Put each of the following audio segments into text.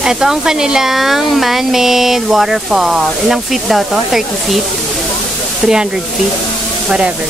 Ito ang kanilang man-made waterfall. Ilang feet daw to? 30 feet? 300 feet? Whatever.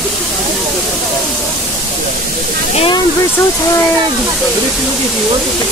And we're so tired.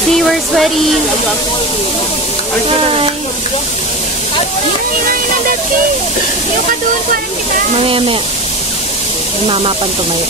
See, we're sweaty. Hi. Mamaya-maya. Mamapan tumayo.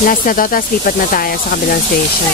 Last na to, tapos lipat na tayo sa kabilang station.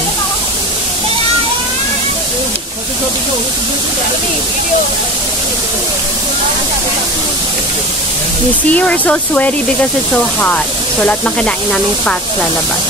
You see, we're so sweaty because it's so hot. So, lahat ng kinain namin fats lalabas.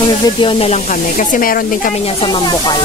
May video na lang kami kasi meron din kami niyan sa Mambukal.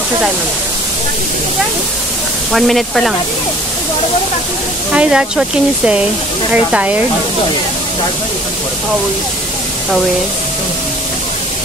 What's your time? 1 minute pa lang. Hi, Dutch. What can you say? Are you tired? Always. Always?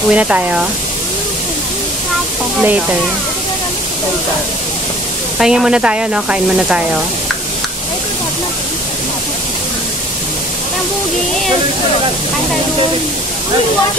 Uwi na tayo? Later. Pahinga muna tayo, no? Kain muna tayo.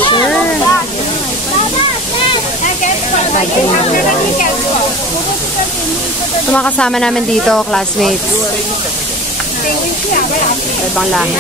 Sure. Ito mga kasama namin dito, classmates. Ibang lahi.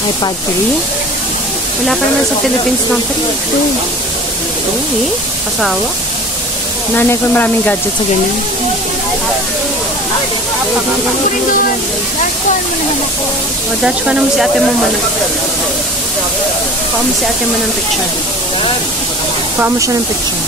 iPad 3? Wala pa naman sa Philippines ng 3. Eh, pasawa. Nanay ko maraming gadget sa ganyan. O, Dutch ka naman si ate mo muna. Kuha mo si ate mo ng picture. Kuha mo siya ng picture.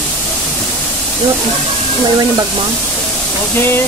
Maiwan yung bag mo? Okay.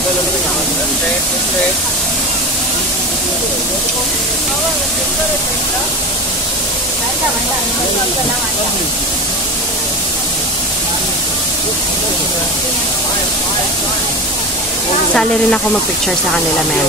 Sali rin ako mag-picture sa kanila, ma'am.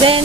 Then,